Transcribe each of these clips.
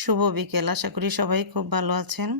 শুভ বিকেল। আশা করি সবাই খুব ভালো আছেন।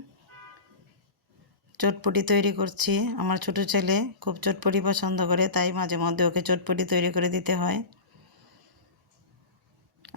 চটপটি তৈরি করছি। আমার ছোট ছেলে খুব চটপটি পছন্দ করে, তাই মাঝে মধ্যে ওকে চটপটি তৈরি করে দিতে হয়।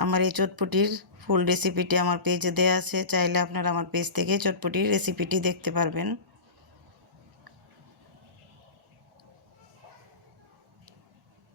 আমার এই চটপটির ফুল রেসিপিটি আমার পেজে দেওয়া আছে, চাইলে আপনারা আমার পেজ থেকে চটপটির রেসিপিটি দেখতে পারবেন।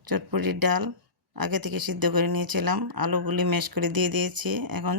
চটপটির ডাল আগে থেকে সিদ্ধ করে নিয়েছিলাম, আলুগুলি ম্যাশ করে দিয়ে দিয়েছি। এখন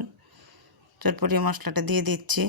চটপটি মশলাটা দিয়ে দিচ্ছি।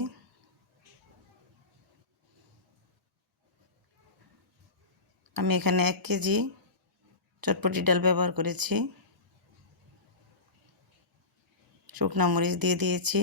আমি এখানে 1 কেজি চটপটি ডাল ব্যবহার করেছি। শুকনো মরিচ দিয়ে দিয়েছি,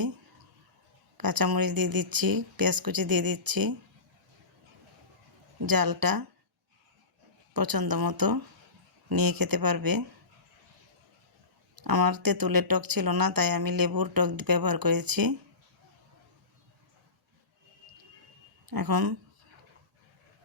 কাঁচামরিচ দিয়ে দিচ্ছি, পেঁয়াজ কুচি দিয়ে দিচ্ছি। জালটা পছন্দ মতো নিয়ে খেতে পারবে। আমার তেঁতুলের টক ছিল না, তাই আমি লেবুর টক ব্যবহার করেছি। এখন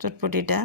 চটপটিটা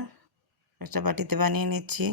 একটা বাটিতে বানিয়ে নিচ্ছি।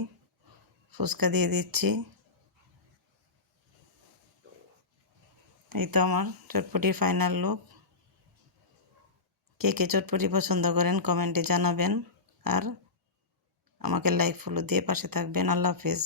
ফুচকা দিয়ে দিচ্ছি। এই তো আমার চটপটির ফাইনাল লুক। কে কে চটপটি পছন্দ করেন কমেন্টে জানাবেন, আর আমাকে লাইক ফলো দিয়ে পাশে থাকবেন। আল্লাহ হাফেজ।